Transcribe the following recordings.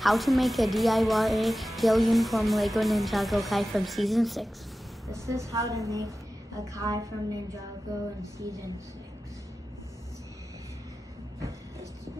how to make a DIY jail uniform Lego Ninjago Kai from Season 6. This is how to make a Kai from Ninjago in Season 6.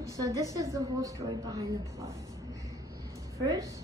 So this is the whole story behind the plot. First,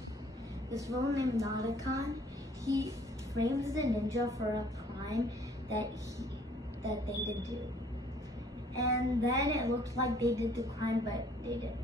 this villain named Nadakan, he frames the ninja for a crime that they did do. And then it looked like they did the crime, but they didn't.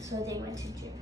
So they went to jail.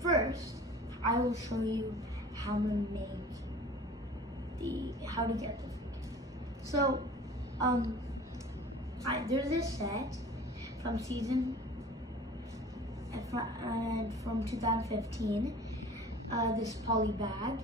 First, I will show you how to get this. So, there's this set from from 2015. This poly bag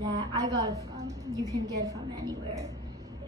that I got it from. You can get it from anywhere,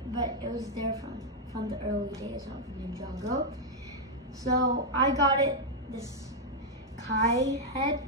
but it was there from the early days of Ninjago. So I got it, this Kai head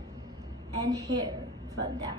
and hair from that.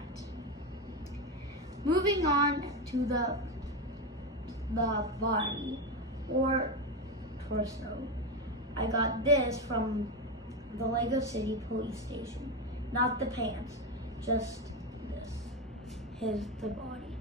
Moving on to the body or torso, I got this from the Lego City police station. Not the pants, just this. Here's the body.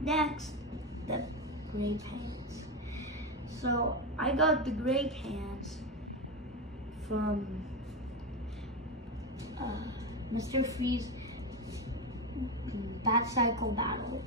Next, the gray pants. So I got the gray pants from Mr. Freeze Bat Cycle Battle.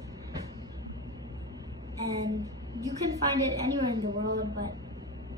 And you can find it anywhere in the world, but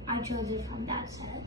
I chose it from that set.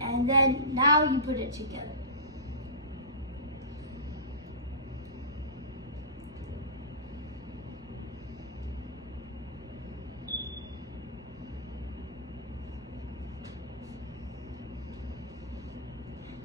And then now you put it together.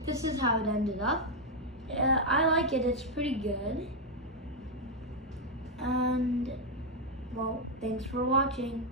This is how it ended up. I like it, it's pretty good. And, well, thanks for watching.